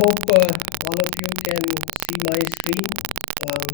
hope all of you can see my screen. Um,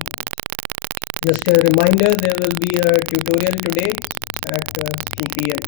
just a reminder, there will be a tutorial today at 2 p.m.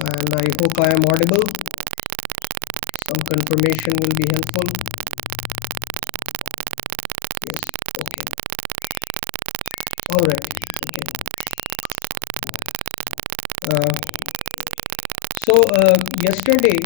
and I hope I am audible. Some confirmation will be helpful. Yes, okay. All right, okay. Yesterday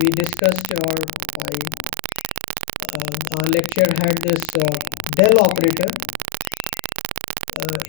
we discussed, or our lecture had this del operator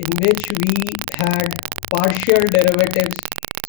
in which we had partial derivatives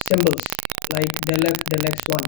symbols like del f, del x1.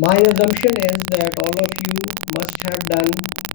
My assumption is that all of you must have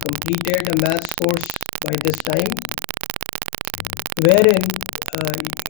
completed a maths course by this time, wherein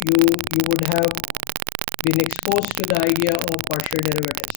you would have been exposed to the idea of partial derivatives.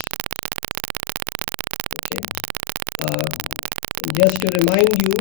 Okay. Just to remind you,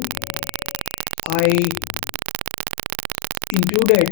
I included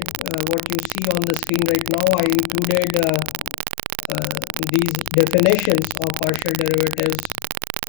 what you see on the screen right now. I included these definitions of partial derivatives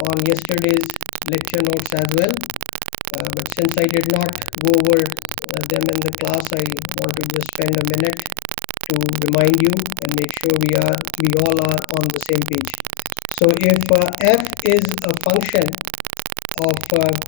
on yesterday's lecture notes as well. But since I did not go over them in the class, I want to just spend a minute to remind you and make sure we all are on the same page. So if f is a function of f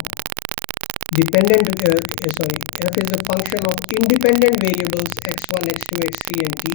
is a function of independent variables x1, x2, x3 and t,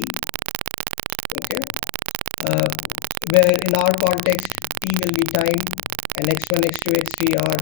okay, where in our context t will be time and x1, x2, x3 are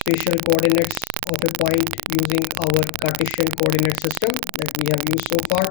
spatial coordinates of a point using our Cartesian coordinate system that we have used so far,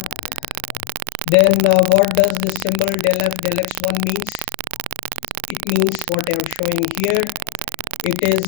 then what does this symbol del f, del x1 means? It means what I am showing here. It is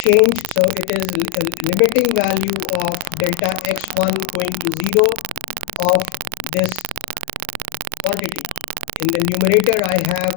change, so it is a limiting value of delta x1 going to 0 of this quantity. In the numerator I have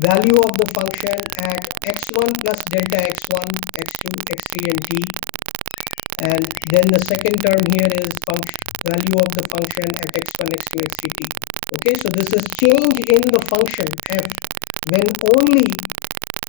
value of the function at x1 plus delta x1, x2, x3 and t, and then the second term here is value of the function at x1, x2, x3, t. Okay, so this is change in the function f when only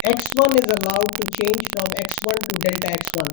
x1 is allowed to change from x1 to delta x1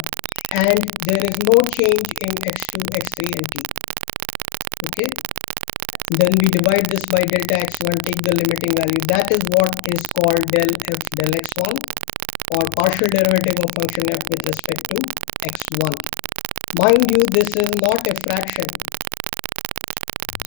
and there is no change in x2, x3 and t. Okay, then we divide this by delta x1, take the limiting value. That is what is called del f, del x1, or partial derivative of function f with respect to x1. Mind you, this is not a fraction.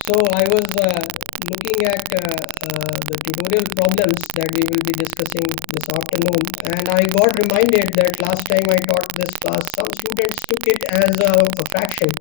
So I was looking at the tutorial problems that we will be discussing this afternoon, and I got reminded that last time I taught this class, some students took it as a fraction.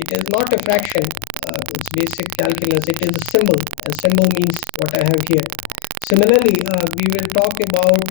It is not a fraction. It's basic calculus. It is a symbol, and symbol means what I have here. Similarly, we will talk about,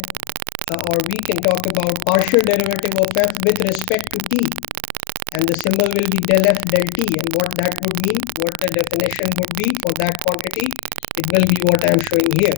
or we can talk about partial derivative of f with respect to t, and the symbol will be del f, del t, and what that would mean, what the definition would be for that quantity, it will be what I am showing here.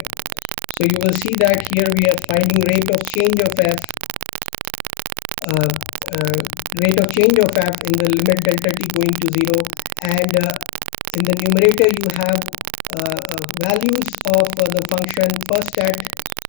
So you will see that here we are finding rate of change of f, in the limit delta t going to 0, and in the numerator you have values of the function first at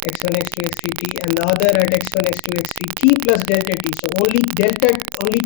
x1, x2, x3, t, and the other at x1, x2, x3, t plus delta t. So only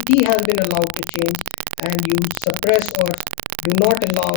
t has been allowed to change, and you suppress or do not allow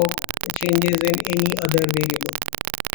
changes in any other variable.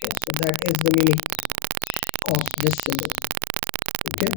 Okay, so that is the meaning of this symbol. Okay,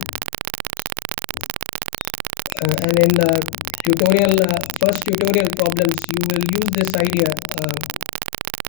and in first tutorial problems, you will use this idea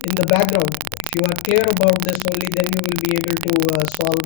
in the background. If you are clear about this only, then you will be able to solve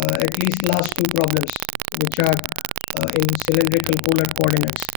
at least last two problems, which are in cylindrical polar coordinates.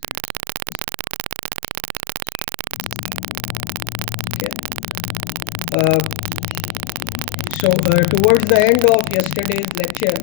Okay. Towards the end of yesterday's lecture,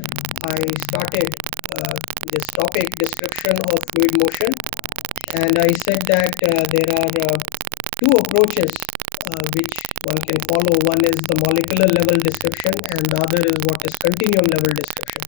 I started this topic, description of fluid motion, and I said that there are two approaches which one can follow. One is the molecular level description, and the other is what is continuum level description.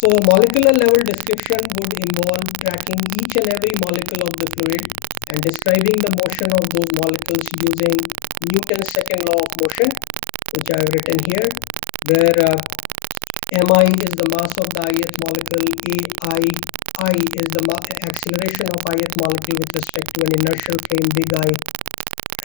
So molecular level description would involve tracking each and every molecule of the fluid and describing the motion of those molecules using Newton's second law of motion, which I have written here, where mi is the mass of the ith molecule, I is the acceleration of ith molecule with respect to an inertial frame big I,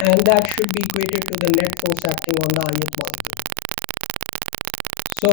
and that should be equated to the net force acting on the ith molecule. So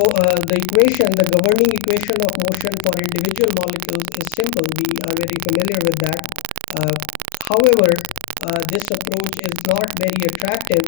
the equation, the governing equation of motion for individual molecules is simple. We are very familiar with that. However, this approach is not very attractive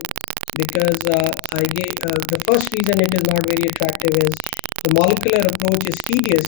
because the first reason it is not very attractive is the molecular approach is tedious,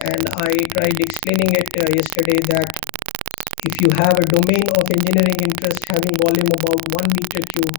and I tried explaining it yesterday that if you have a domain of engineering interest having volume about 1 meter cube,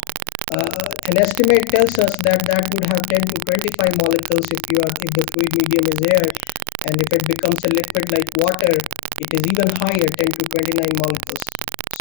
an estimate tells us that that would have 10 to 25 molecules if the fluid medium is air, and if it becomes a liquid like water, it is even higher, 10 to 29 molecules.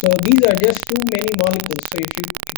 So these are just too many molecules. So if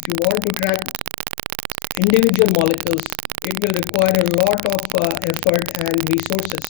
you want to track individual molecules, it will require a lot of effort and resources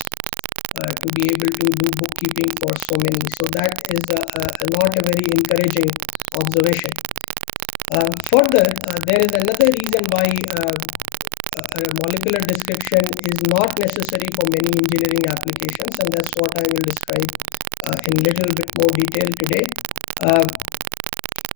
to be able to do bookkeeping for so many. So that is not a very encouraging observation. Further, there is another reason why molecular description is not necessary for many engineering applications, and that's what I will describe in a little bit more detail today.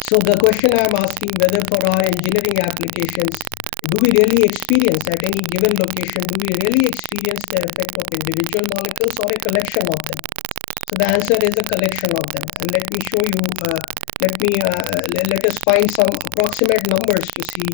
So the question I am asking, whether for our engineering applications, do we really experience at any given location, do we really experience the effect of individual molecules or a collection of them? So the answer is a collection of them, and let me show you, let us find some approximate numbers to see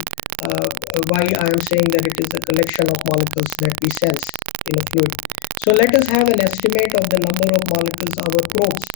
why I am saying that it is a collection of molecules that we sense in a fluid. So let us have an estimate of the number of molecules our probes.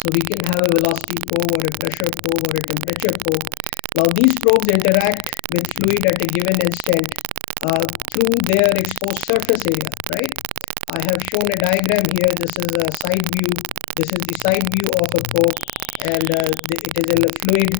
So we can have a velocity probe or a pressure probe or a temperature probe. Now these probes interact with fluid at a given instant through their exposed surface area, right? I have shown a diagram here. This is a side view. This is the side view of a probe, and it is in the fluid.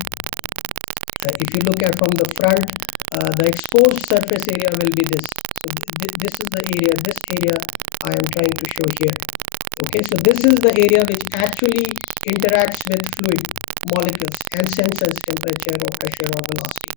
If you look at from the front, the exposed surface area will be this. So this is the area. This area I am trying to show here. Okay, so this is the area which actually interacts with fluid molecules and senses temperature or pressure or velocity.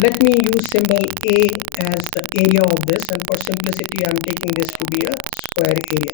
Let me use symbol A as the area of this, and for simplicity I am taking this to be a square area.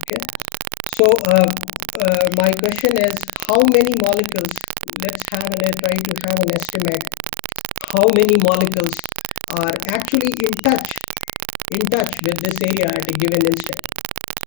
Okay, so my question is, how many molecules, let's try to have an estimate how many molecules are actually in touch with this area at a given instant.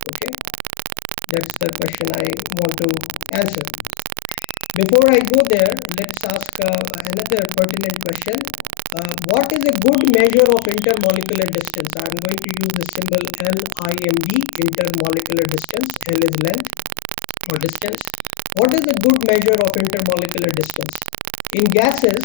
Okay, that's the question I want to answer. Before I go there, let's ask another pertinent question. What is a good measure of intermolecular distance? I am going to use the symbol LIMD, intermolecular distance. L is length or distance. What is a good measure of intermolecular distance? In gases,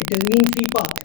it is mean free path.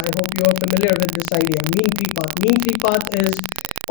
I hope you are familiar with this idea. Mean free path. Mean free path is,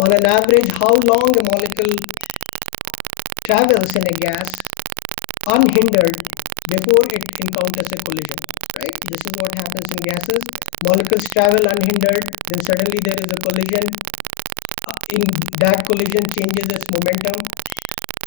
on an average, how long a molecule travels in a gas unhindered before it encounters a collision, right? This is what happens in gases. Molecules travel unhindered, then suddenly there is a collision. In that collision changes its momentum,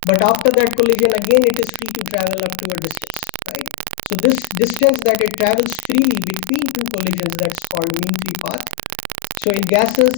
but after that collision again it is free to travel up to a distance, right? So this distance that it travels freely between two collisions, that's called mean free path. So in gases,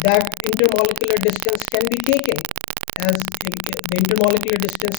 that intermolecular distance can be taken as the intermolecular distance.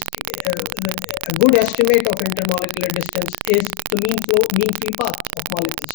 A good estimate of intermolecular distance is the mean free path of molecules,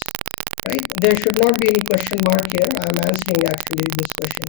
right? There should not be any question mark here. I am answering actually this question.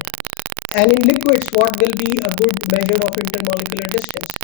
And in liquids, what will be a good measure of intermolecular distance?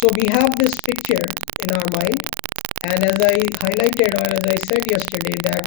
So we have this picture in our mind, and as I highlighted, or as I said yesterday, that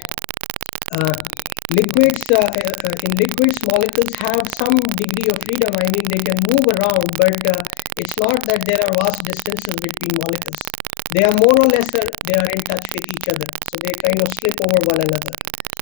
in liquids, molecules have some degree of freedom. I mean, they can move around, but it's not that there are vast distances between molecules. They are more or less they are in touch with each other, so they kind of slip over one another.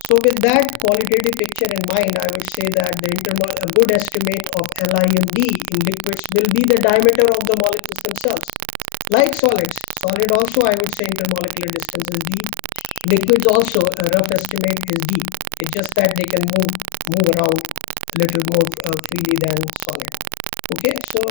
So with that qualitative picture in mind, I would say that a good estimate of LIMD in liquids will be the diameter of the molecules themselves. Like solids, solid also I would say intermolecular distance is d. Liquids also, a rough estimate is d. It's just that they can move around a little more freely than solid. Okay, so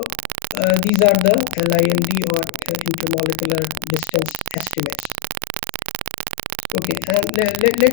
the these are the LIMD or intermolecular distance estimates. Okay, and let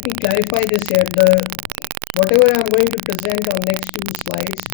me clarify this here. Whatever I'm going to present on next few slides,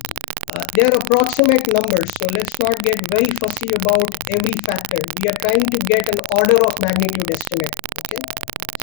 they are approximate numbers, so let's not get very fussy about every factor. We are trying to get an order of magnitude estimate. Okay,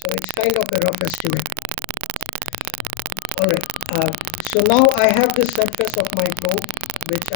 so it's kind of a rough estimate. All right. So now I have the surface of my probe, which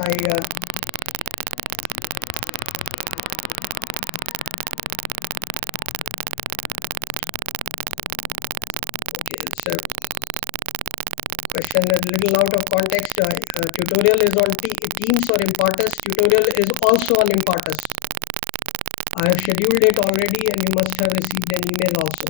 it's a question a little out of context. Tutorial is on Teams or Impartus. Tutorial is also on Impartus. I have scheduled it already, and you must have received an email also.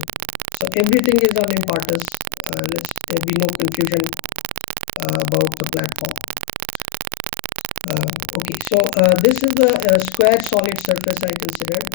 So everything is on Impartus. There be no confusion about the platform. Okay, so this is the square solid surface I considered,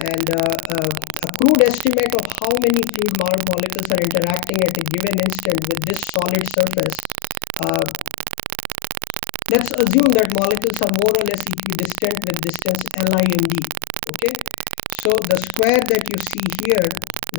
and a crude estimate of how many fluid molecules are interacting at a given instant with this solid surface. Let's assume that molecules are more or less equidistant with distance LIMD. Okay, so the square that you see here,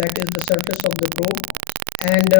that is the surface of the probe, and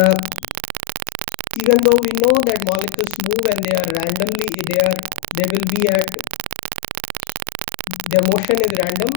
even though we know that molecules move and they are randomly, they will be at, their motion is random,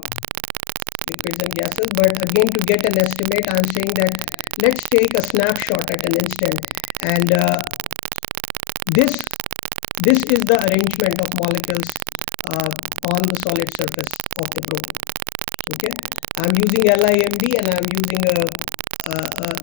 liquids and gases, but again, to get an estimate, I'm saying that let's take a snapshot at an instant, and this is the arrangement of molecules on the solid surface of the probe. Okay, I'm using LIMD and I'm using a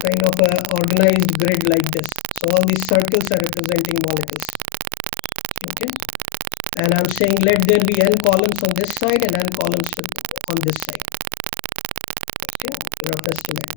kind of a organized grid like this. So all these circles are representing molecules. Okay, and I'm saying let there be n columns on this side and n columns on this side. Okay, rough estimate.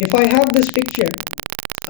If I have this picture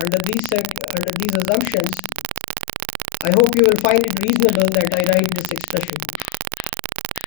under these assumptions, I hope you will find it reasonable that I write this expression.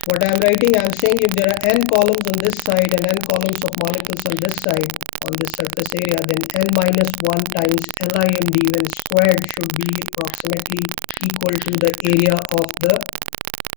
What I am writing, I am saying if there are n columns on this side and n columns of molecules on this side on this surface area, then n minus 1 times LIMD when squared should be approximately equal to the area of the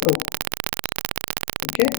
probe. Okay.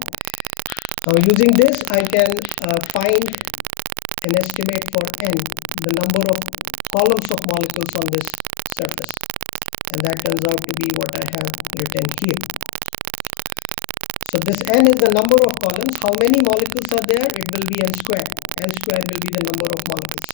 Now using this, I can find an estimate for n, the number of columns of molecules on this surface, and that turns out to be what I have written here. So this n is the number of columns. How many molecules are there? It will be n square. N square will be the number of molecules.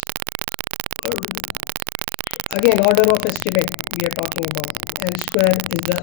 Again, order of estimate we are talking about. N square is the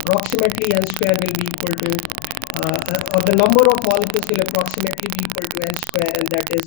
approximately n square will be equal to or the number of molecules will approximately be equal to n square, and that is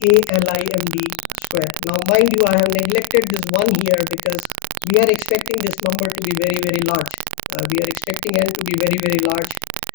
ALIMD square. Now mind you, I have neglected this 1 here because we are expecting this number to be very, very large. We are expecting n to be very, very large,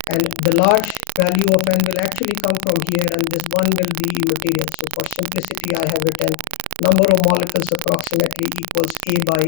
and the large value of n will actually come from here, and this 1 will be immaterial. So for simplicity, I have written number of molecules approximately equals A by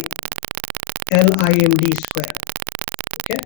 LIMD square. Okay.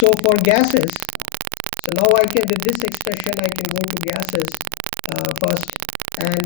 So for gases, so now I can, with this expression, I can go to gases first, and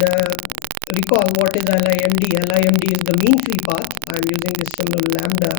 recall what is LIMD. LIMD is the mean free path. I'm using this symbol lambda,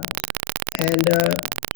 and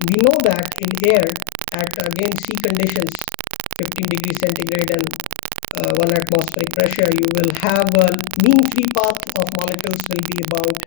we know that in air at again C conditions, 15 degrees centigrade and 1 atmospheric pressure, you will have a mean free path of molecules will be about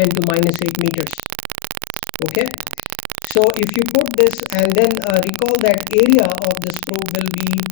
10 to minus 8 meters. Okay. So if you put this and then recall that area of this probe will be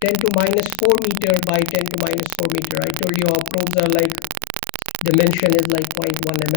10 to minus 4 meter by 10 to minus 4 meter. I told you our probes are like, dimension is like 0.1 mm.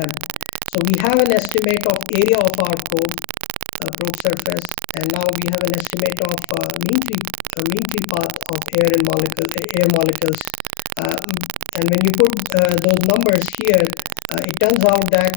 So we have an estimate of area of our probe surface, and now we have an estimate of mean free path of air molecules. And when you put those numbers here, it turns out that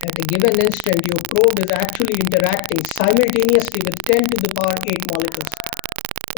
at a given instant, your probe is actually interacting simultaneously with 10 to the power 8 molecules.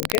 Okay,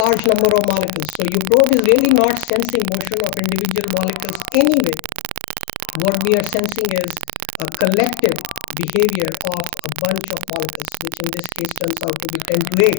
large number of molecules. So your probe is really not sensing motion of individual molecules anyway. What we are sensing is a collective behavior of a bunch of molecules, which in this case turns out to be 10 to 8.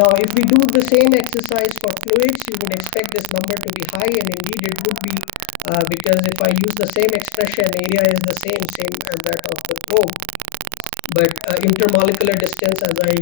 Now, if we do the same exercise for fluids, you would expect this number to be high, and indeed it would be because if I use the same expression, area is the same as that of the probe, but intermolecular distance, as I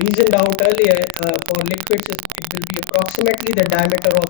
reasoned out earlier, for liquids it will be approximately the diameter of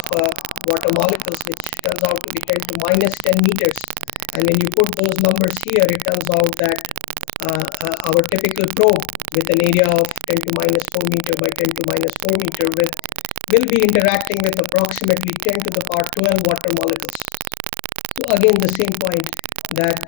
water molecules, which turns out to be 10 to minus 10 meters. And when you put those numbers here, it turns out that our typical probe with an area of 10 to minus 4 meter by 10 to minus 4 meter will be interacting with approximately 10 to the power 12 water molecules. So again, the same point that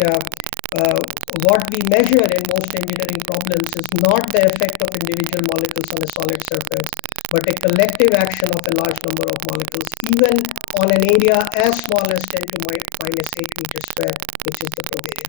what we measure in most engineering problems is not the effect of individual molecules on a solid surface, but a collective action of a large number of molecules, even on an area as small as 10 to minus 8 meters square, which is the probe area.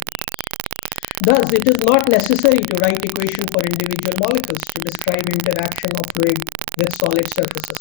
Thus, it is not necessary to write equation for individual molecules to describe interaction of fluid with solid surfaces.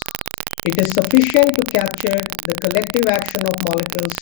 It is sufficient to capture the collective action of molecules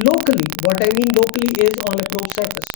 locally. What I mean locally is on a probe surface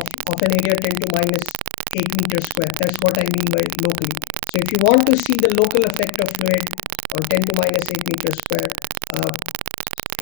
of an area 10 to minus 8 meters square. That's what I mean by locally. So if you want to see the local effect of fluid on 10 to minus 8 meters square,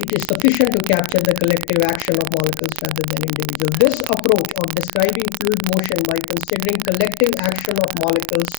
it is sufficient to capture the collective action of molecules rather than individual. This approach of describing fluid motion by considering collective action of molecules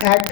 at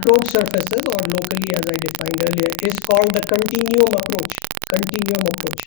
probe surfaces, or locally as I defined earlier, is called the continuum approach. Continuum approach.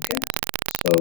Okay. So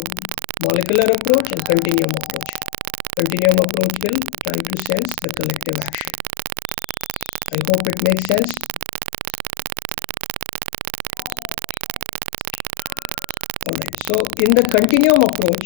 molecular approach and continuum approach. Continuum approach will try to sense the collective action. I hope it makes sense. Alright, so in the continuum approach,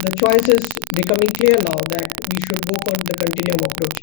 the choice is becoming clear now that we should go for the continuum approach.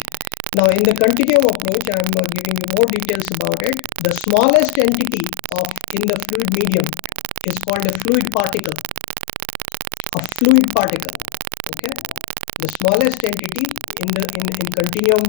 Now in the continuum approach, I am giving you more details about it. The smallest entity in the fluid medium is called a fluid particle. A fluid particle. Okay, the smallest entity in continuum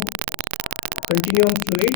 fluid,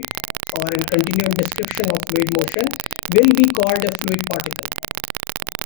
or in continuum description of fluid motion, will be called a fluid particle.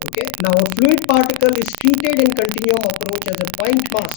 Okay, now a fluid particle is treated in continuum approach as a point mass.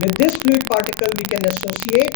With this fluid particle, we can associate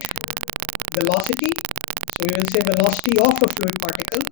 velocity. So we will say velocity of a fluid particle.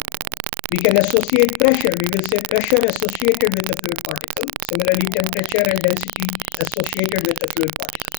We can associate pressure. We will say pressure associated with the fluid particle. Similarly, temperature and density associated with the fluid particle.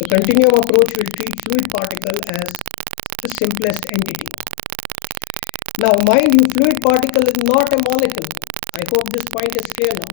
So continuum approach will treat fluid particle as the simplest entity. Now mind you, fluid particle is not a molecule. I hope this point is clear now.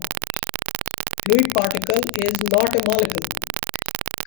Fluid particle is not a molecule.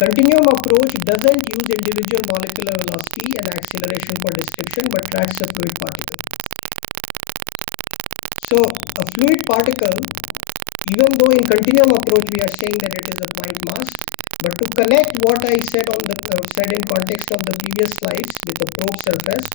Continuum approach doesn't use individual molecular velocity and acceleration for description, but tracks a fluid particle. So a fluid particle, even though in continuum approach we are saying that it is a point mass, but to connect what I said in context of the previous slides with the probe surface,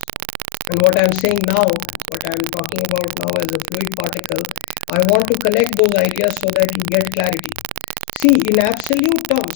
and what I am saying now, what I am talking about now as a fluid particle, I want to connect those ideas so that you get clarity. See, in absolute terms,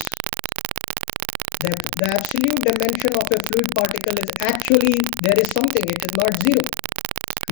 that the absolute dimension of a fluid particle is actually, there is something, it is not 0.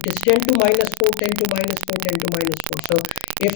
It is 10 to minus 4, 10 to minus 4, 10 to minus 4. So if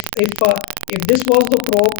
this was the probe,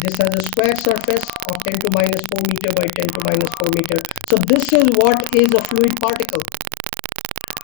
this has a square surface of 10 to minus 4 meter by 10 to minus 4 meter. So this is what is a fluid particle.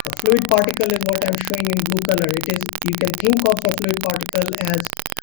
A fluid particle is what I am showing in blue color. It is, you can think of a fluid particle as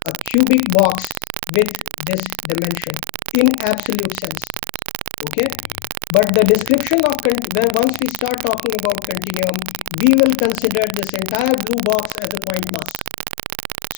a cubic box with this dimension in absolute sense. Okay, but the description of once we start talking about continuum, we will consider this entire blue box as a point mass.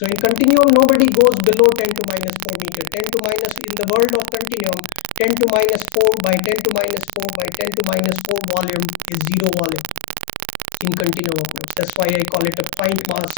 So in continuum, nobody goes below 10 to minus 4 meter. 10 to minus, in the world of continuum, 10 to minus 4 by 10 to minus 4 by 10 to minus 4 volume is 0 volume in continuum approach. That's why I call it a point mass.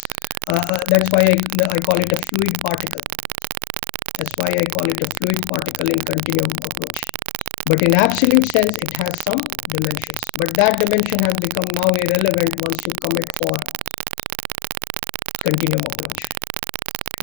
That's why I call it a fluid particle. That's why I call it a fluid particle in continuum approach. But in absolute sense, it has some dimensions. But that dimension has become now irrelevant once you commit for continuum approach.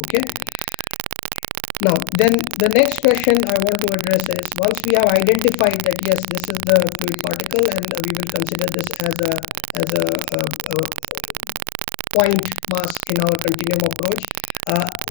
Okay. Now, then the next question I want to address is, once we have identified that yes, this is the fluid particle, and we will consider this as a point mass in our continuum approach.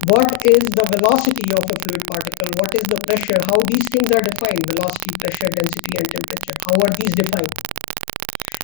What is the velocity of a fluid particle? What is the pressure? How these things are defined? Velocity, pressure, density, and temperature. How are these defined?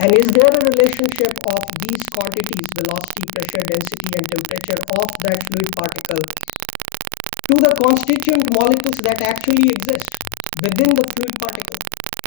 And is there a relationship of these quantities, velocity, pressure, density, and temperature of that fluid particle to the constituent molecules that actually exist within the fluid particle?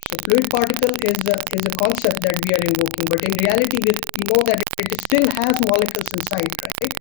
So fluid particle is a concept that we are invoking, but in reality we know that it still has molecules inside, right?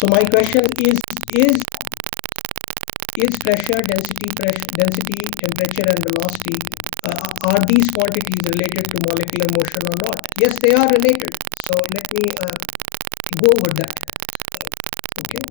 So my question is pressure, density, temperature, and velocity, are these quantities related to molecular motion or not? Yes, they are related. So let me go over that. Okay,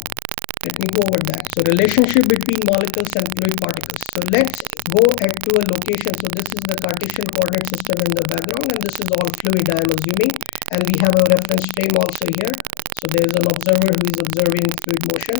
let me go over that. So relationship between molecules and fluid particles. So let's go to a location. So this is the Cartesian coordinate system in the background, and this is all fluid, I am assuming, and we have a reference frame also here. So there is an observer who is observing fluid motion.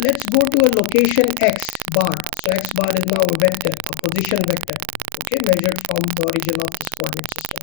Let's go to a location x bar. So x bar is now a vector, a position vector, okay, measured from the origin of this coordinate system.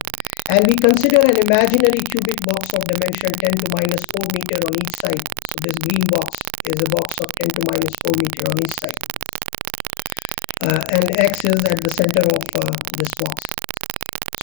And we consider an imaginary cubic box of dimension 10 to minus 4 meter on each side. So this green box is a box of 10 to minus 4 meter on each side. And x is at the center of this box.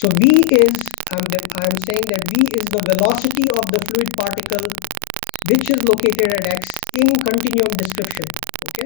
So v is, I'm saying that v is the velocity of the fluid particle which is located at x in continuum description. Okay,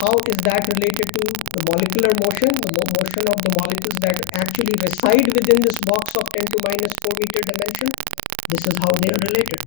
how is that related to the molecular motion, the motion of the molecules that actually reside within this box of 10 to minus 4 meter dimension? This is how they are related.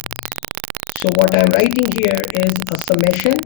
So what I am writing here is a summation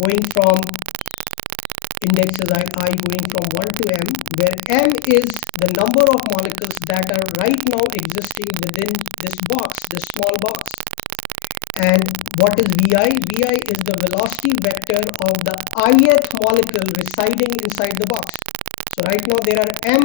going from indexes I going from 1 to m, where m is the number of molecules that are right now existing within this box, this small box. And what is vi? Vi is the velocity vector of the ith molecule residing inside the box. So right now there are m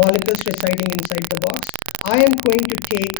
molecules residing inside the box. I am going to take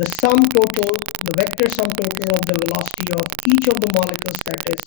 the sum total, the vector sum total of the velocity of each of the molecules that is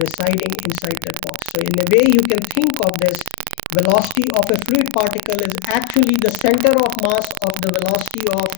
residing inside that box. So in a way you can think of this velocity of a fluid particle is actually the center of mass of the velocity of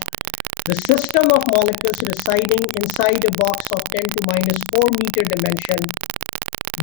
the system of molecules residing inside a box of 10 to minus 4 meter dimension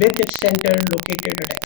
with its center located at x.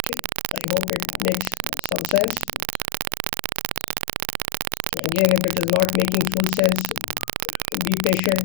Okay. I hope it makes some sense. Again, if it is not making full sense, be patient,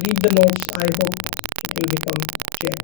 read the notes. I hope it will become clear.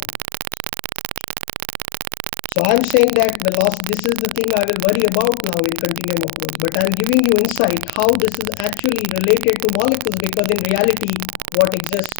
So I am saying that velocity, this is the thing I will worry about now in continuum approach, but I am giving you insight how this is actually related to molecules, because in reality what exists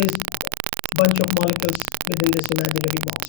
is a bunch of molecules within this imaginary box.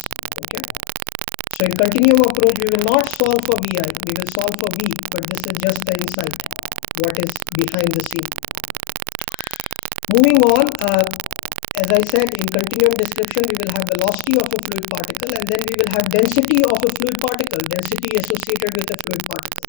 Okay. So in continuum approach we will not solve for vi, we will solve for v, but this is just the insight, what is behind the scene. Moving on, as I said, in continuum description we will have velocity of a fluid particle, and then we will have density of a fluid particle, density associated with a fluid particle.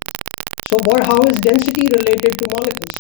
So how is density related to molecules?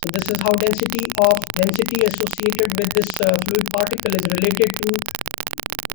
So this is how density associated with this fluid particle is related to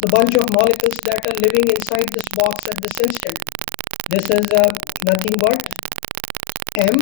the bunch of molecules that are living inside this box at this instant. This is nothing but m,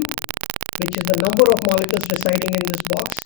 which is the number of molecules residing in this box,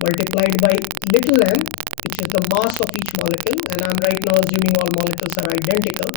multiplied by little m, which is the mass of each molecule, and I'm right now assuming all molecules are identical.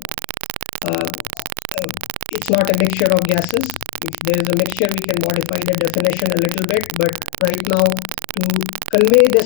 It's not a mixture of gases. If there is a mixture, we can modify the definition a little bit, but right now to convey the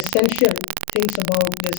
essential things about this,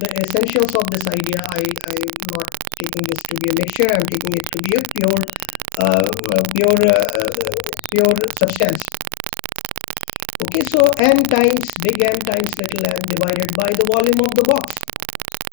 the essentials of this idea, I'm not taking this to be a mixture, I'm taking it to be a pure substance. Okay, so m times big M times little m divided by the volume of the box.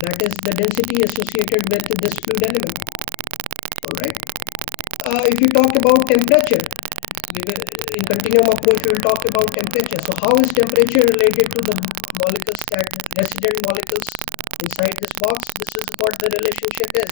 That is the density associated with this fluid element. Alright. If you talk about temperature, in continuum approach we will talk about temperature. So how is temperature related to the molecules, that resident molecules inside this box? This is what the relationship is.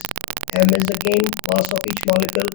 M is again mass of each molecule.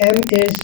M is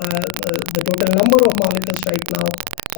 the total number of molecules right now,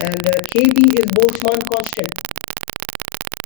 and Kb is Boltzmann constant.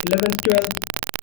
11th, 12th,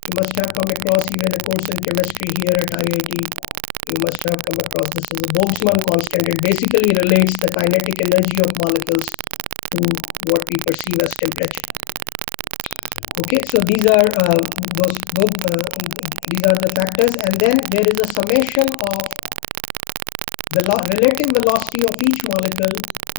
you must have come across, even a course in chemistry here at IIT, you must have come across this is a Boltzmann constant. It basically relates the kinetic energy of molecules to what we perceive as temperature. Okay, so these are these are the factors, and then there is a summation of the relative velocity of each molecule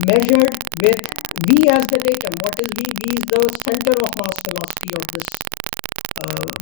measured with V as the datum. What is V? V is the center of mass velocity of this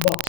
box,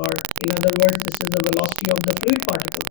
or in other words, this is the velocity of the fluid particle.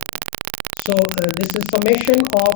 So this is summation of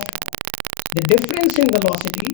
the difference in velocity,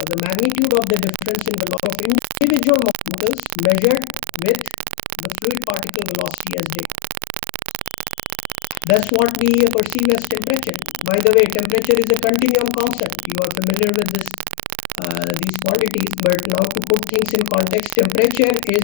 or the magnitude of the difference in velocity of individual molecules measured with the fluid particle velocity as datum. That's what we perceive as temperature. By the way, temperature is a continuum concept. You are familiar with this, these quantities, but now to put things in context, temperature is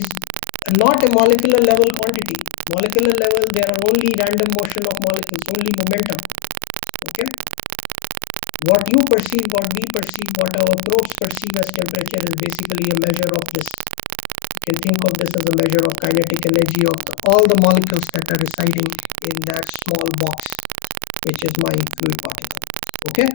not a molecular level quantity. Molecular level, there are only random motion of molecules, only momentum. Okay? What you perceive, what we perceive, what our probes perceive as temperature is basically a measure of this. You can think of this as a measure of kinetic energy of all the molecules that are residing in that small box, which is my fluid particle. Okay,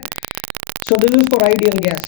so this is for ideal gas.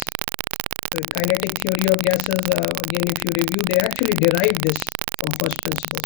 The kinetic theory of gases, again, if you review, they actually derive this from first principles.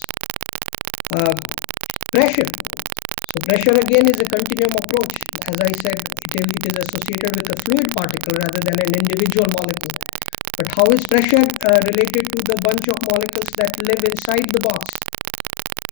Pressure. So pressure again is a continuum approach. As I said, it is associated with a fluid particle rather than an individual molecule. But how is pressure related to the bunch of molecules that live inside the box?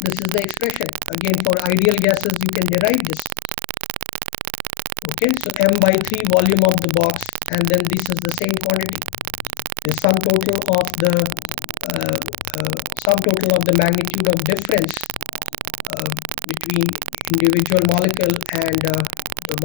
This is the expression. Again, for ideal gases, you can derive this. Okay, so m/3 volume of the box, and then this is the same quantity. The sum total of the magnitude of difference between individual molecule and the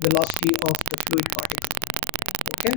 velocity of the fluid particle. Okay.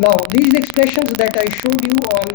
Now these expressions that I showed you on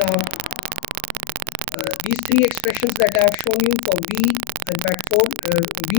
these three expressions that I have shown you for V, in fact for V,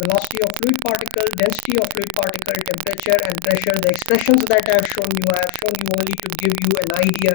velocity of fluid particle, density of fluid particle, temperature and pressure, the expressions that I have shown you only to give you an idea,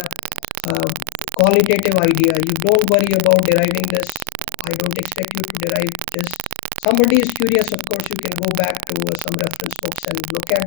qualitative idea. You don't worry about deriving this. I don't expect you to derive this. Somebody is curious, of course, you can go back to some reference books and look at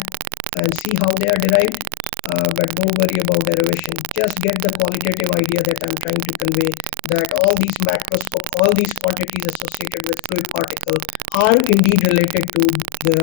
and see how they are derived. But don't worry about derivation. Just get the qualitative idea that I'm trying to convey, that all these quantities associated with fluid particle are indeed related to the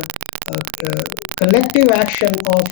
collective action of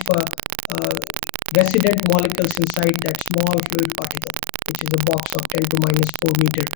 resident molecules inside that small fluid particle, which is a box of 10 to minus 4 meter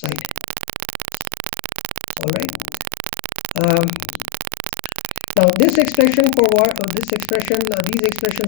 side. All right. Now this expression for these expressions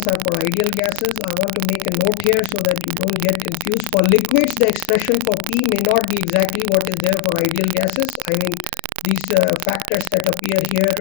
are for ideal gases. I want to make a note here so that you don't get confused. For liquids, the expression for P may not be exactly what is there for ideal gases. I mean, these factors that appear here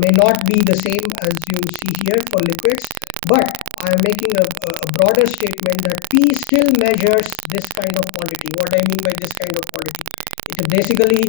may not be the same as you see here for liquids, but I am making a broader statement that P still measures this kind of quantity. What I mean by this kind of quantity, it is basically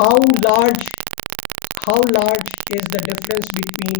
how large is the difference between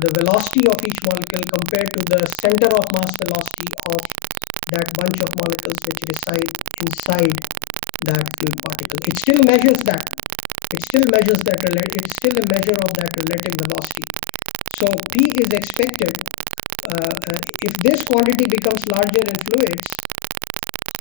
the velocity of each molecule compared to the center of mass velocity of that bunch of molecules which reside inside that fluid particle. It still measures that. It's still a measure of that relative velocity. So P is expected, if this quantity becomes larger in fluids,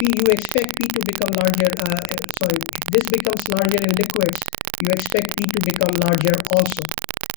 you expect P to become larger, if this becomes larger in liquids, you expect P to become larger also.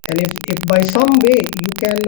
And if by some way you can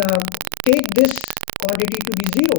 take this quantity to be zero,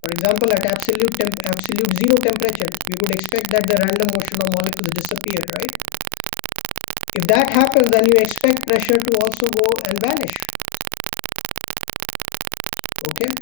for example at absolute zero temperature, you would expect that the random motion of molecules disappear, right? If that happens, then you expect pressure to also go and vanish. Okay?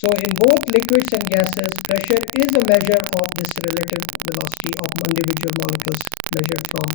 So in both liquids and gases, pressure is a measure of this relative velocity of individual molecules measured from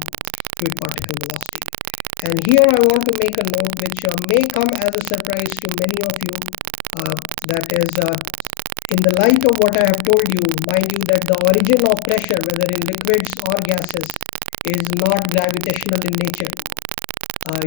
fluid particle velocity. And here I want to make a note which may come as a surprise to many of you, that is, in the light of what I have told you, mind you that the origin of pressure, whether in liquids or gases, is not gravitational in nature.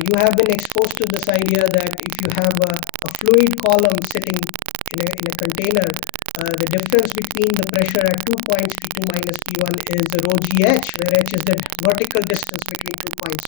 You have been exposed to this idea that if you have a fluid column sitting in a container, the difference between the pressure at 2 points, P2 minus P1, is rho gh, where h is the vertical distance between 2 points,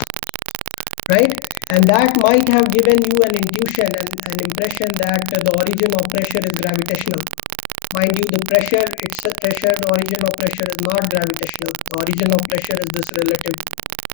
right? And that might have given you an intuition and an impression that the origin of pressure is gravitational. Mind you, the pressure, it's a pressure, the origin of pressure is not gravitational. The origin of pressure is this relative,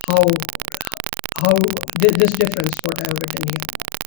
how this difference, what I have written here.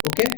Okay.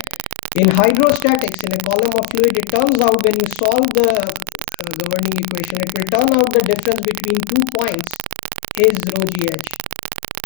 In hydrostatics, in a column of fluid, it turns out when you solve the governing equation, it will turn out the difference between 2 points is rho gh.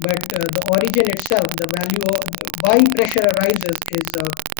But the origin itself, the value of why pressure arises, is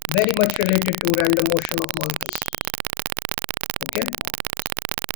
very much related to random motion of molecules. Okay,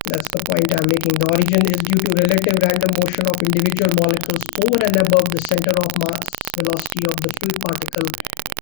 that's the point I'm making. The origin is due to relative random motion of individual molecules over and above the center of mass velocity of the fluid particle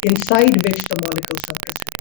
inside which the molecules are present.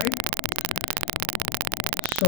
Right? So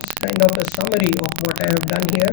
it's kind of a summary of what I have done here.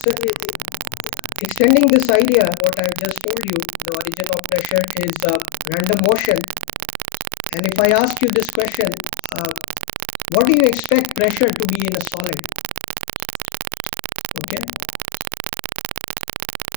So extending this idea, what I have just told you, the origin of pressure is random motion. And if I ask you this question, what do you expect pressure to be in a solid? Okay.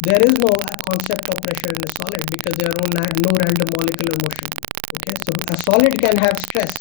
There is no concept of pressure in a solid because there are no random molecular motion. Okay. So a solid can have stress,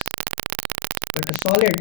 but a solid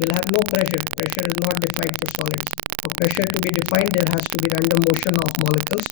will have no pressure. Pressure is not defined for solids. For pressure to be defined, there has to be random motion of molecules,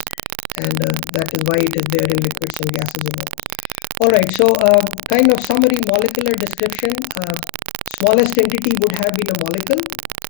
and that is why it is there in liquids and gases alone. Alright, so kind of summary molecular description. Smallest entity would have been a molecule,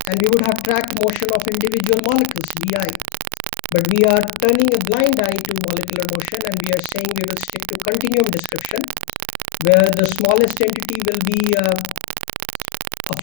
and we would have tracked motion of individual molecules, VI. But we are turning a blind eye to molecular motion, and we are saying we will stick to continuum description, where the smallest entity will be a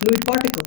fluid particle,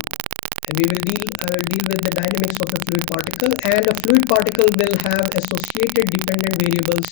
and we will deal with the dynamics of a fluid particle, and a fluid particle will have associated dependent variables,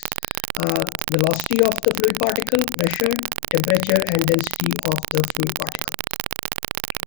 velocity of the fluid particle, pressure, temperature, and density of the fluid particle.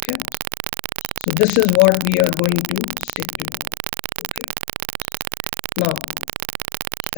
Okay, so this is what we are going to stick to. Okay, now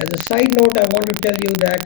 as a side note, I want to tell you that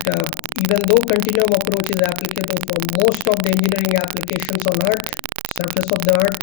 even though continuum approach is applicable for most of the engineering applications on Earth, surface of the Earth,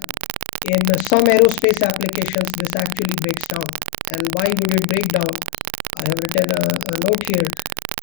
in some aerospace applications this actually breaks down. And why would it break down? I have written a note here.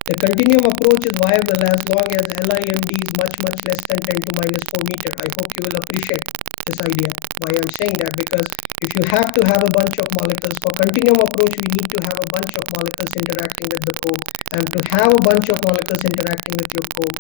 The continuum approach is viable as long as LIMD is much less than 10 to minus 4 meter. I hope you will appreciate this idea. Why I'm saying that? Because if you have to have a bunch of molecules, for continuum approach we need to have a bunch of molecules interacting with the probe, and to have a bunch of molecules interacting with your probe,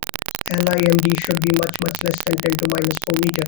LIMD should be much less than 10 to minus 4 meter.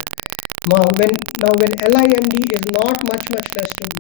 Now when LIMD is not much less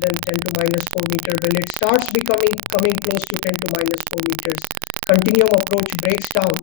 than 10 to minus 4 meter, when it starts coming close to 10 to minus 4 meters, continuum approach breaks down,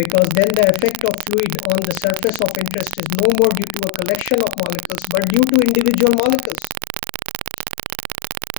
because then the effect of fluid on the surface of interest is no more due to a collection of molecules but due to individual molecules.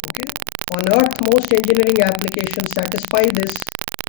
Okay, on Earth most engineering applications satisfy this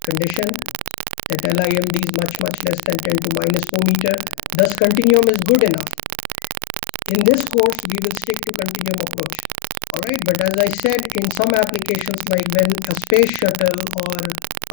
condition, that LIMD is much less than 10 to minus 4 meter, thus continuum is good enough. In this course we will stick to continuum approach. Alright, but as I said, in some applications like when a space shuttle or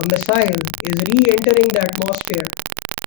a missile is re-entering the atmosphere,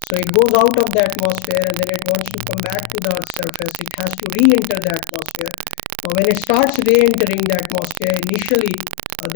so it goes out of the atmosphere and then it wants to come back to the Earth's surface, it has to re-enter the atmosphere. Now when it starts re-entering the atmosphere, initially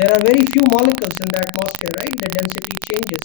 there are very few molecules in the atmosphere, right? The density changes.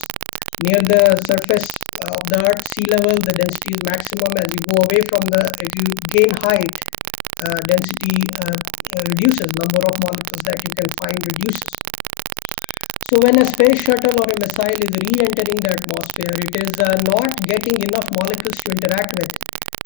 Near the surface of the Earth, sea level, the density is maximum. As you go away from as you gain height, density reduces, number of molecules that you can find reduces. So when a space shuttle or a missile is re-entering the atmosphere, it is not getting enough molecules to interact with.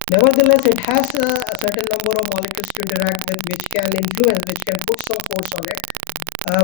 Nevertheless, it has a certain number of molecules to interact with, which can influence, which can put some force on it,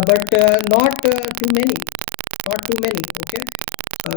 but not too many, okay?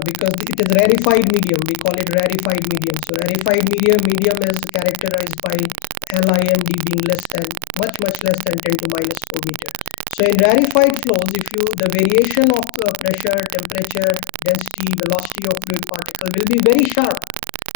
Because it is rarefied medium, we call it rarefied medium. So rarefied medium is characterized by LIMD being much less than 10 to minus 4 meter. So in rarefied flows, the variation of pressure, temperature, density, velocity of fluid particle will be very sharp.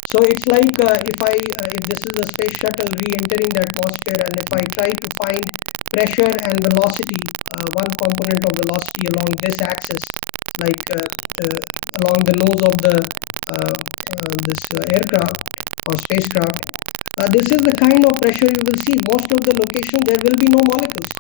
So it's like if this is a space shuttle re-entering the atmosphere, and if I try to find pressure and velocity, one component of velocity along this axis, like along the nose of the this aircraft or spacecraft, this is the kind of pressure you will see. Most of the locations there will be no molecules,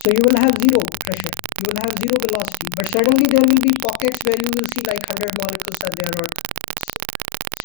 so you will have zero pressure, you will have zero velocity, but suddenly there will be pockets where you will see like 100 molecules are there, or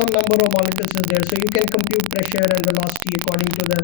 some number of molecules is there. So you can compute pressure and velocity according to the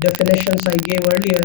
definitions I gave earlier,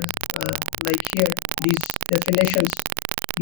like here, these definitions.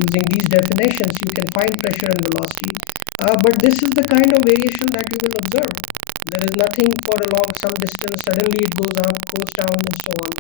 Using these definitions, you can find pressure and velocity. But this is the kind of variation that you will observe. There is nothing for along some distance, suddenly it goes up, goes down, and so on.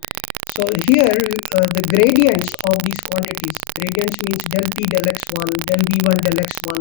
So here, the gradients of these quantities, gradients means del P del x1, del V1 del x1,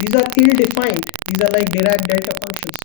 these are ill-defined. These are like Dirac delta functions.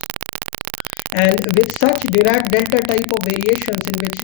And with such Dirac delta type of variations in which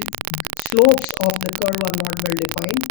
slopes of the curve are not well defined,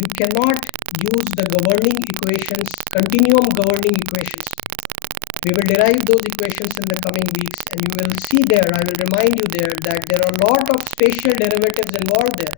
you cannot use the governing equations, continuum governing equations. We will derive those equations in the coming weeks, and you will see there, I will remind you there, that there are a lot of spatial derivatives involved there.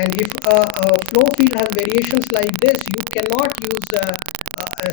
And if a flow field has variations like this, you cannot use a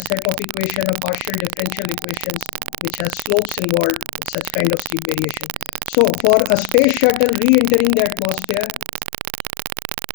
set of equation, a partial differential equations which has slopes involved with such kind of steep variation. So for a space shuttle re-entering the atmosphere,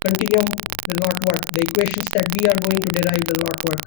continuum will not work. The equations that we are going to derive will not work.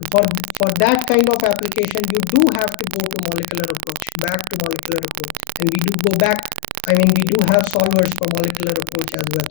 For that kind of application, you do have to go to molecular approach, back to molecular approach. And we do go back, we do have solvers for molecular approach as well.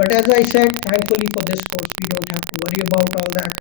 But as I said, thankfully for this course, we don't have to worry about all that.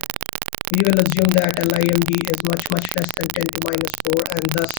We will assume that LIMD is much less than 10 to minus 4, and thus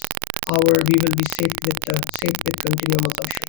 we will be safe with continuum assumption.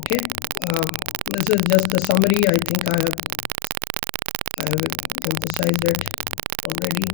Okay, this is just the summary. I think I have emphasized it already.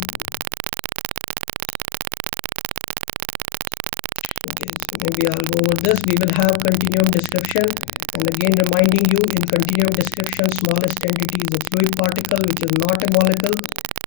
Okay, so maybe I'll go over this. We will have continuum description, and again reminding you, in continuum description, smallest entity is a fluid particle, which is not a molecule.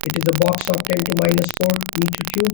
It is a box of 10 to minus 4 meter cube.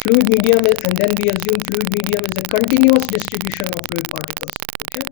Fluid medium is, and then we assume fluid medium is a continuous distribution of fluid particles. Okay,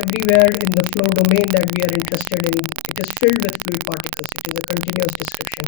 everywhere in the flow domain that we are interested in, it is filled with fluid particles. It is a continuous description,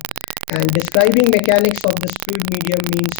and describing mechanics of this fluid medium means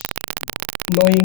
knowing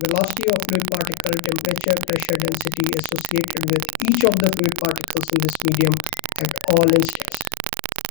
velocity of fluid particle, temperature, pressure, density associated with each of the fluid particles in this medium at all instants.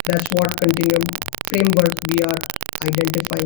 That's what continuum framework we are identifying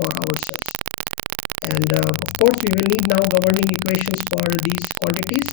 for ourselves. And of course, we will need now governing equations for these quantities.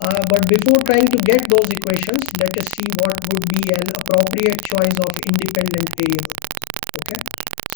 But before trying to get those equations, let us see what would be an appropriate choice of independent variable. Okay,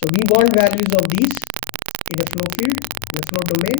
so we want values of these in a flow field, in a flow domain,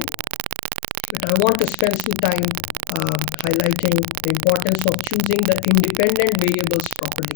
but I want to spend some time highlighting the importance of choosing the independent variables properly.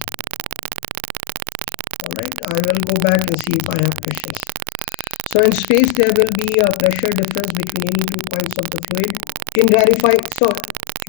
Alright, I will go back and see if I have questions. So in space, there will be a pressure difference between any 2 points of the fluid. In rarefied, so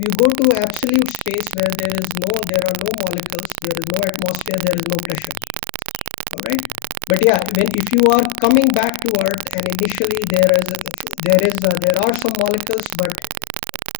you go to absolute space where there are no molecules, there is no atmosphere, there is no pressure. Alright, but yeah, if you are coming back to Earth and initially there are some molecules, but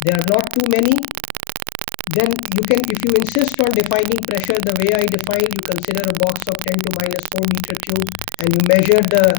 there are not too many, then you can, if you insist on defining pressure the way I defined, you consider a box of 10 to minus 4 meter cube, and you measure the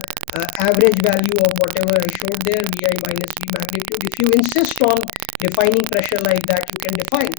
average value of whatever I showed there, Vi minus V magnitude. If you insist on defining pressure like that, you can define.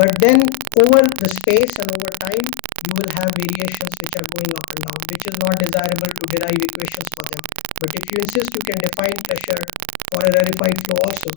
But then over the space and over time, you will have variations which are going up and down, which is not desirable to derive equations for them. But if you insist, you can define pressure for a rarefied flow also.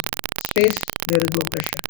Space, there is no pressure.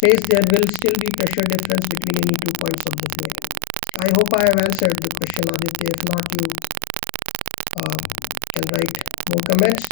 Space, there will still be pressure difference between any 2 points of the fluid. I hope I have answered the question, Aditya. If not, you can write more comments.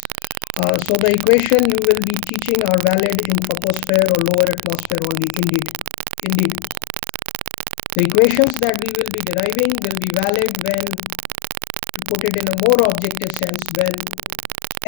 So the equation you will be teaching are valid in troposphere or lower atmosphere only. Indeed. The equations that we will be deriving will be valid when, to put it in a more objective sense, when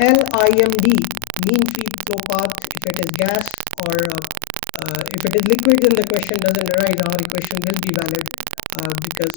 LIMD, mean free flow path, if it is gas, or if it is liquid, then the question doesn't arise. Our equation will be valid because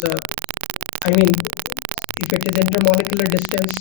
if it is intermolecular distance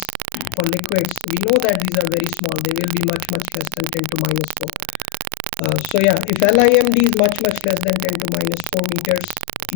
for liquids, we know that these are very small. They will be much less than 10 to minus 4. So yeah, if LIMD is much less than 10 to minus 4 meters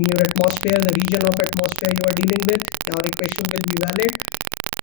in your atmosphere, the region of atmosphere you are dealing with, our equation will be valid.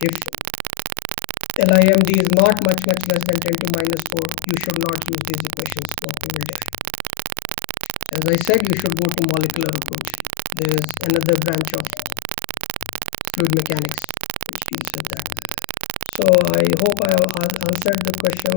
If LIMD is not much less than 10 to minus 4, you should not use these equations for we will derive. As I said, you should go to molecular approach. is another branch of fluid mechanics which deals with that. So I hope I have answered the question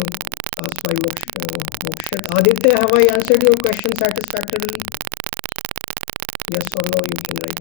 asked by Mokshit. Aditya, have I answered your question satisfactorily? Yes or no, you can write.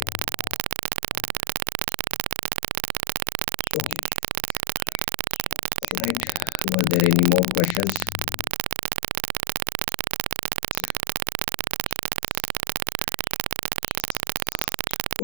Okay. Alright. Were there any more questions?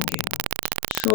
Okay. So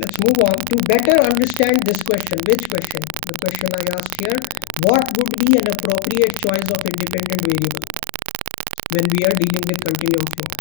let's move on to better understand this question. Which question? The question I asked here. What would be an appropriate choice of independent variable when we are dealing with continuum flow?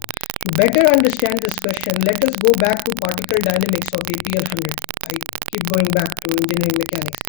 To better understand this question, let us go back to particle dynamics of APL 100. I keep going back to engineering mechanics.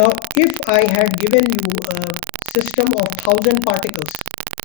Now, if I had given you a system of 1000 particles,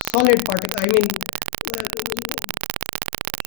solid particles, I mean,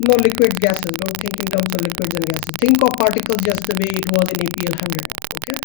no liquids, gases, don't think in terms of liquids and gases. Think of particles just the way it was in APL 100, okay?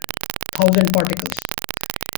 1000 particles.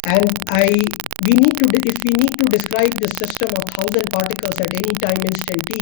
And if we need to describe the system of 1000 particles at any time instant t,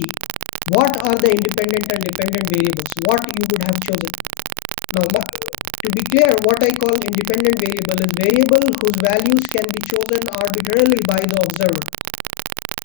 what are the independent and dependent variables? What you would have chosen? Now, to be clear, what I call independent variable is variable whose values can be chosen arbitrarily by the observer.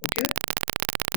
Okay?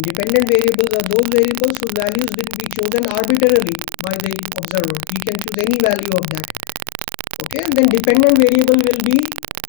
Independent variables are those variables whose values will be chosen arbitrarily by the observer. He can choose any value of that. Okay? And then dependent variable will be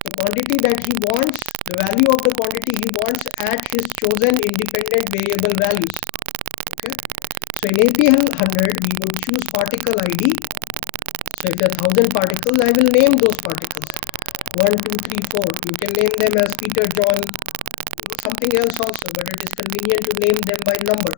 the quantity that he wants, the value of the quantity he wants at his chosen independent variable values. Okay? So in APL 100, we would choose particle ID. So if there are 1000 particles, I will name those particles. 1, 2, 3, 4. You can name them as Peter, John, something else also, but it is convenient to name them by number.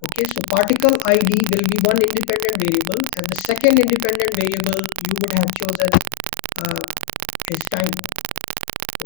Okay, so particle ID will be one independent variable, and the second independent variable you would have chosen is time.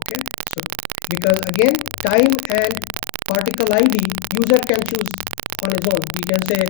Okay, so because again, time and particle ID, user can choose on his own. He can say,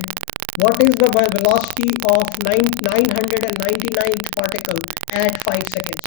what is the velocity of 999th particle at 5 seconds?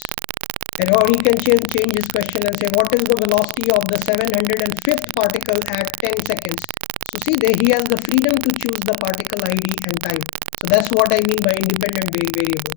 And or he can change his question and say, what is the velocity of the 705th particle at 10 seconds? So see, he has the freedom to choose the particle ID and time. So that's what I mean by independent variable.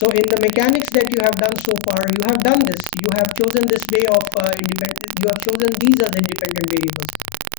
So in the mechanics that you have done so far, you have done this. You have chosen this way of independent. You have chosen these as independent variables: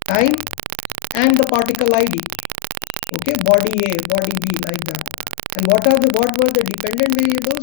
time and the particle ID. Okay, body A, body B, like that. And what were the dependent variables?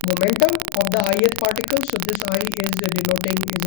Momentum of the ith particle. So this I is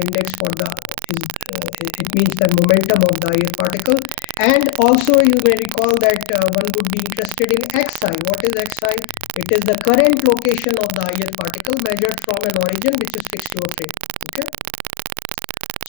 index for the it means that momentum of the ith particle. And also you may recall that one would be interested in xi. What is xi? It is the current location of the ith particle measured from an origin which is fixed to a frame. Okay.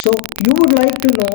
So you would like to know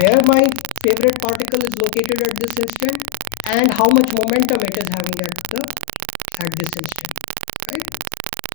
where my favorite particle is located at this instant and how much momentum it is having at this instant. Right?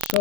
So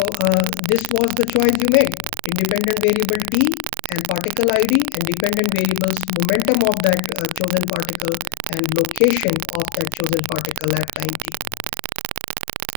this was the choice you made: independent variable t and particle ID, and dependent variables momentum of that chosen particle and location of that chosen particle at time t.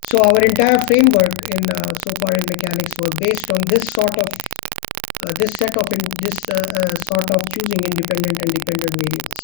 So our entire framework so far in mechanics was based on this sort of choosing independent and dependent variables.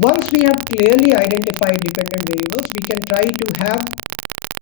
Once we have clearly identified dependent variables, we can try to have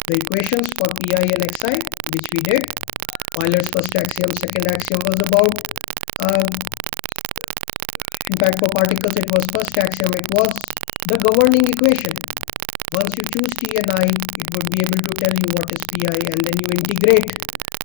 the equations for Pi and Xi, which we did. Euler's first axiom, second axiom was about, in fact for particles it was first axiom, it was the governing equation. Once you choose T and I, it would be able to tell you what is Pi, and then you integrate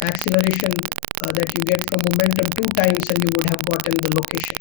acceleration that you get from momentum 2 times and you would have gotten the location.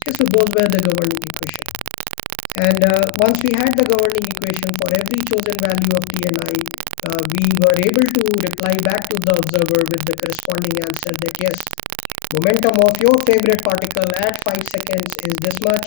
Okay, so those were the governing equation. And once we had the governing equation for every chosen value of T and I, we were able to reply back to the observer with the corresponding answer that yes, momentum of your favorite particle at 5 seconds is this much,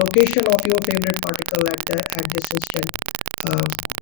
location of your favorite particle at this instant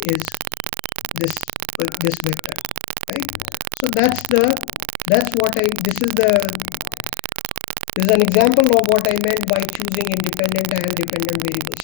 is this vector, right? So this is an example of what I meant by choosing independent and dependent variables.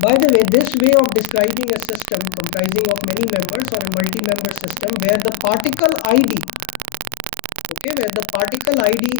By the way, this way of describing a system comprising of many members or a multi-member system where the particle ID,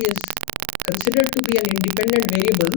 is considered to be an independent variable,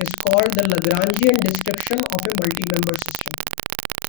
is called called the Lagrangian description of a multi-member system.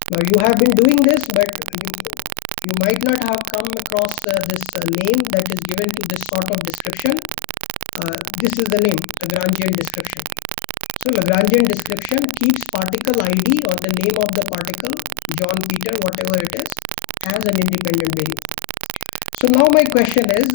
Now you have been doing this, but you might not have come across this name that is given to this sort of description. This is the name, Lagrangian description. So Lagrangian description keeps particle ID or the name of the particle, John, Peter, whatever it is, as an independent variable. So now my question is,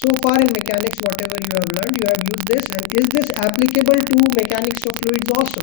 so far in mechanics, whatever you have learned, you have used this, and is this applicable to mechanics of fluids also?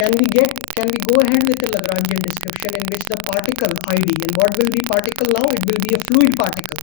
Can we go ahead with the Lagrangian description in which the particle ID, and what will be particle now? It will be a fluid particle,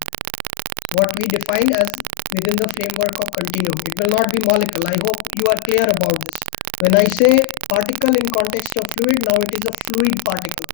what we define as within the framework of continuum. It will not be molecule. I hope you are clear about this. When I say particle in context of fluid, now it is a fluid particle.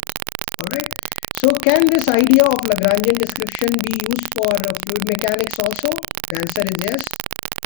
Alright. So can this idea of Lagrangian description be used for fluid mechanics also? The answer is yes.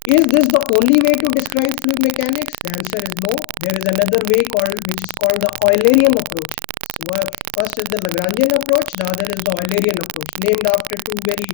Is this the only way to describe fluid mechanics? The answer is no. There is another way which is called the Eulerian approach. So first is the Lagrangian approach, the other is the Eulerian approach, named after two very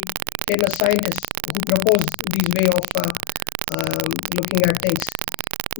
famous scientists who proposed this way of looking at things.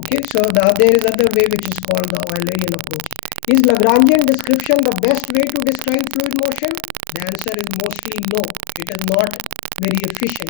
Okay, so there is another way which is called the Eulerian approach. Is Lagrangian description the best way to describe fluid motion? The answer is mostly no. It is not very efficient.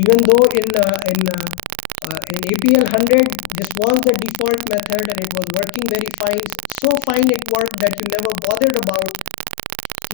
Even though in APL 100 this was the default method and it was working very fine, so fine it worked that you never bothered about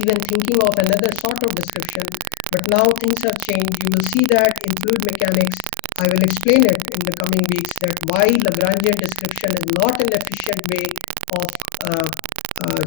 even thinking of another sort of description. But now things have changed. You will see that in fluid mechanics. I will explain it in the coming weeks that why Lagrangian description is not an efficient way of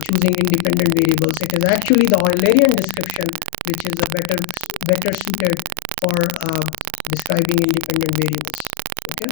choosing independent variables. It is actually the Eulerian description which is a better suited for describing independent variables. Okay.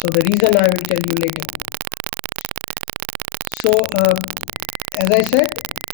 So the reason I will tell you later. So as I said,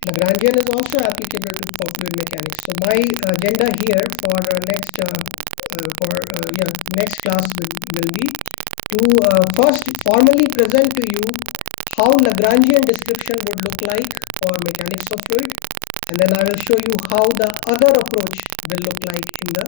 Lagrangian is also applicable to for fluid mechanics. So my agenda here for next class will be to first formally present to you how Lagrangian description would look like for mechanics of fluid, and then I will show you how the other approach will look like in the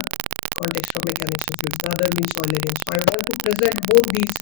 context of mechanics of fluid. The other means Eulerian. So I want to present both these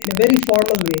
in a very formal way,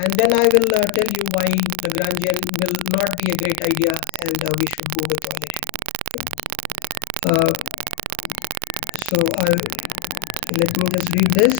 and then I will tell you why Lagrangian will not be a great idea and we should go with Eulerian. Let me just read this.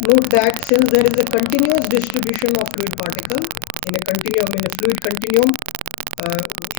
Note that since there is a continuous distribution of fluid particle in a continuum, in a fluid continuum,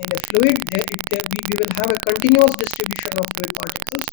in a fluid, we will have a continuous distribution of fluid particles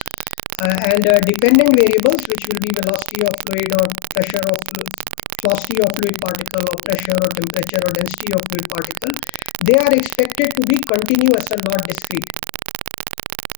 and dependent variables, which will be velocity of fluid or pressure of velocity of fluid particle or pressure or temperature or density of fluid particle. They are expected to be continuous and not discrete.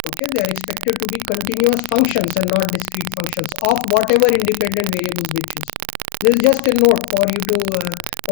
Okay, they are expected to be continuous functions and not discrete functions of whatever independent variables we choose. This is just a note for you to,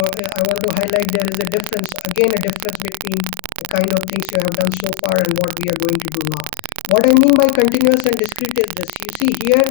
I want to highlight there is a difference, again a difference between the kind of things you have done so far and what we are going to do now. What I mean by continuous and discrete is this. You see here,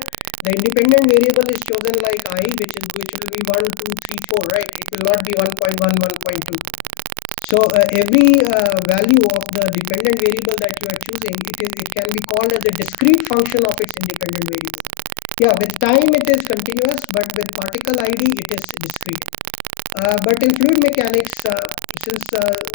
the independent variable is chosen like I, which will be 1, 2, 3, 4, right? It will not be 1.1, 1.2. So every value of the dependent variable that you are choosing, it can be called as a discrete function of its independent variable. Yeah, with time it is continuous, but with particle ID it is discrete. But in fluid mechanics, since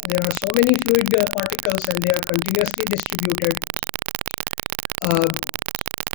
there are so many fluid particles and they are continuously distributed,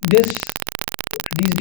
these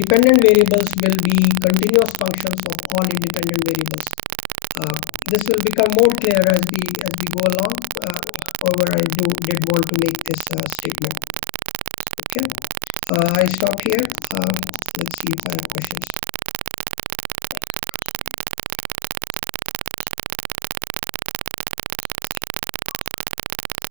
dependent variables will be continuous functions of all independent variables. This will become more clear as we go along. However, I did want to make this statement. Okay, I stop here. Let's see if I have questions.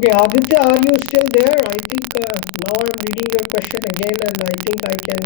Okay, Aditya, are you still there? I think now I'm reading your question again, and I think I can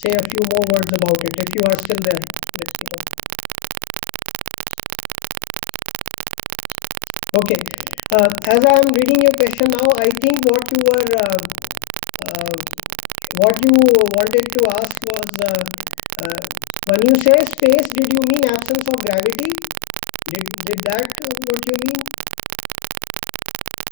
say a few more words about it. If you are still there, let me know. Okay, as I am reading your question now, I think what you wanted to ask was when you say space, did you mean absence of gravity? Did that what you mean?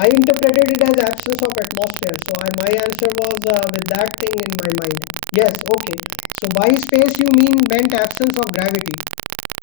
I interpreted it as absence of atmosphere, so my answer was with that thing in my mind. Yes, okay. So by space you meant absence of gravity.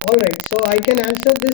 All right. So I can answer the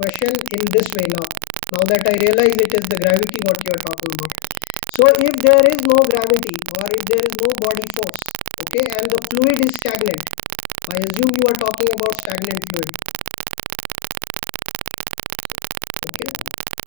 question in this way now. Now that I realize it is the gravity what you are talking about. So if there is no gravity or if there is no body force, okay, and the fluid is stagnant, I assume you are talking about stagnant fluid. Okay.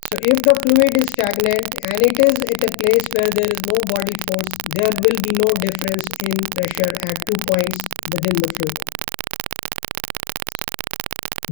So if the fluid is stagnant and it is at a place where there is no body force, there will be no difference in pressure at 2 points within the fluid.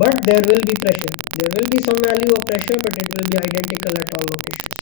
But there will be pressure. There will be some value of pressure, but it will be identical at all locations.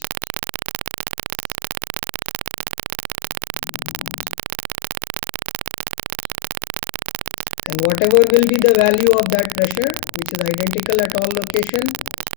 And whatever will be the value of that pressure, which is identical at all locations,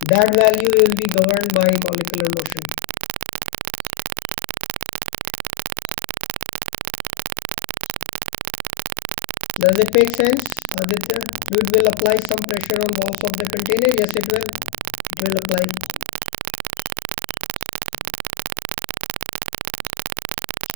that value will be governed by molecular motion. Does it make sense, Aditya? Fluid will apply some pressure on walls of the container. Yes, it will. It will apply.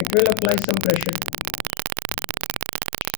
It will apply some pressure.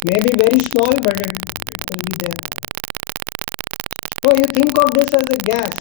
Maybe very small, but it will be there. So you think of this as a gas.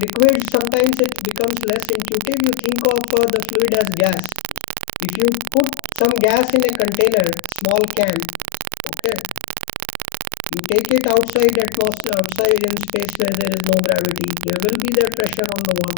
Liquid, sometimes it becomes less intuitive. You think of the fluid as gas. If you put some gas in a container, small can, okay, you take it outside in space where there is no gravity, there will be that pressure on the wall.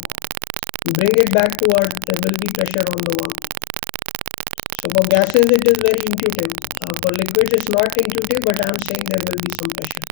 You bring it back to earth, there will be pressure on the wall. So for gases it is very intuitive. For liquids it's not intuitive, but I am saying there will be some pressure.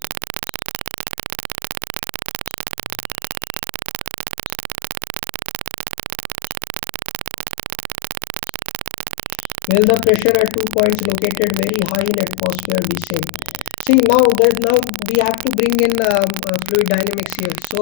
Will the pressure at 2 points located very high in atmosphere be same? See, now we have to bring in fluid dynamics here. So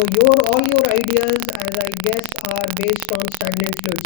all your ideas, as I guess, are based on stagnant fluids,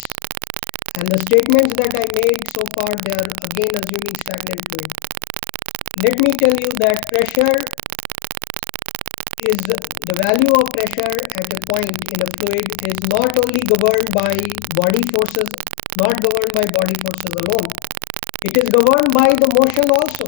and the statements that I made so far, they are again assuming stagnant fluid. Let me tell you that pressure is the value of pressure at a point in a fluid is not only governed by body forces, not governed by body forces alone. It is governed by the motion also.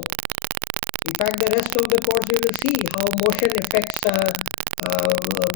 In fact, the rest of the course you will see how motion affects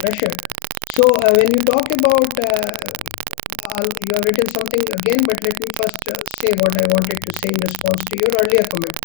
pressure. So when you talk about, you have written something again, but let me first say what I wanted to say in response to your earlier comment.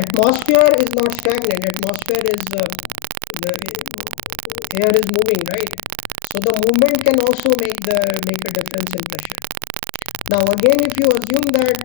Atmosphere is not stagnant. Atmosphere is the air is moving, right? So the movement can also make a difference in pressure. Now again, if you assume that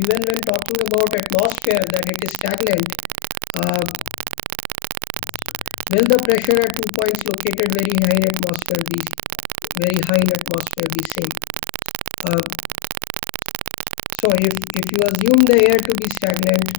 even when talking about atmosphere that it is stagnant, will the pressure at 2 points located very high in atmosphere be same? So if you assume the air to be stagnant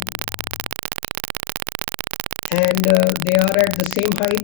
and they are at the same height,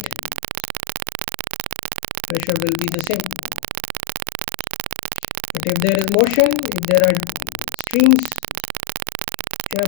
pressure will be the same. But if there is motion, if there are streams, there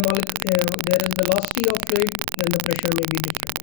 is velocity of fluid, then the pressure may be different.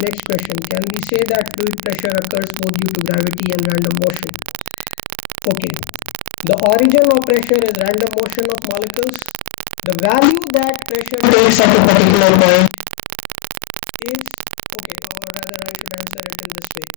Next question, can we say that fluid pressure occurs both due to gravity and random motion? Okay, the origin of pressure is random motion of molecules. The value that pressure takes at a particular point is, okay, or rather I should answer it in this way.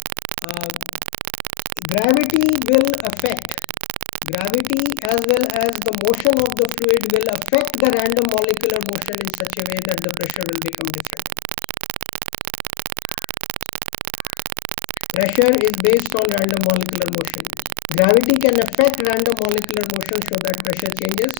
Gravity will affect, gravity as well as the motion of the fluid will affect the random molecular motion in such a way that the pressure will become different. Pressure is based on random molecular motion. Gravity can affect random molecular motion so that pressure changes.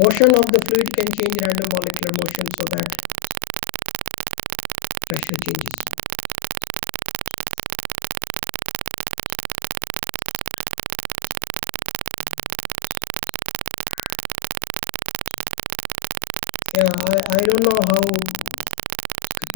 Motion of the fluid can change random molecular motion so that pressure changes.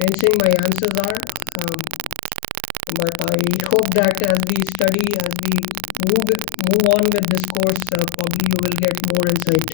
sensing my answers are. But I hope that as we study, as we move on with this course, probably you will get more insight.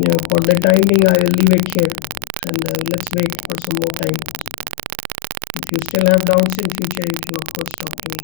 Yeah, for the time being, I will leave it here, and let's wait for some more time. If you still have doubts in future, you can of course talk to me.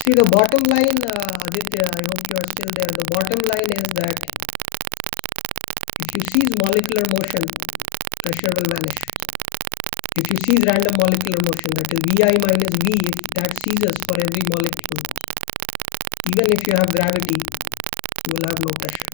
See, the bottom line, Aditya, I hope you are still there. The bottom line is that if you cease molecular motion, pressure will vanish. If you cease random molecular motion, that is Vi minus V, if that ceases for every molecule, even if you have gravity, you will have no pressure.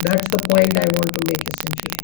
That's the point I want to make essentially.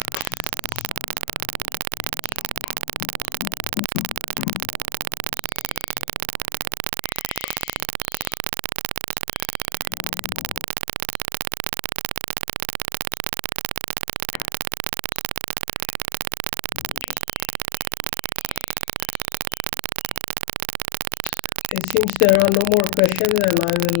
It seems there are no more questions, and I will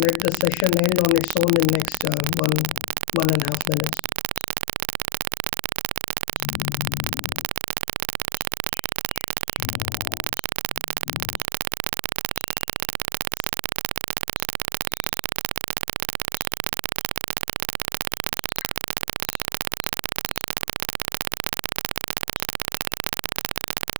let the session end on its own in next 1.5 minutes.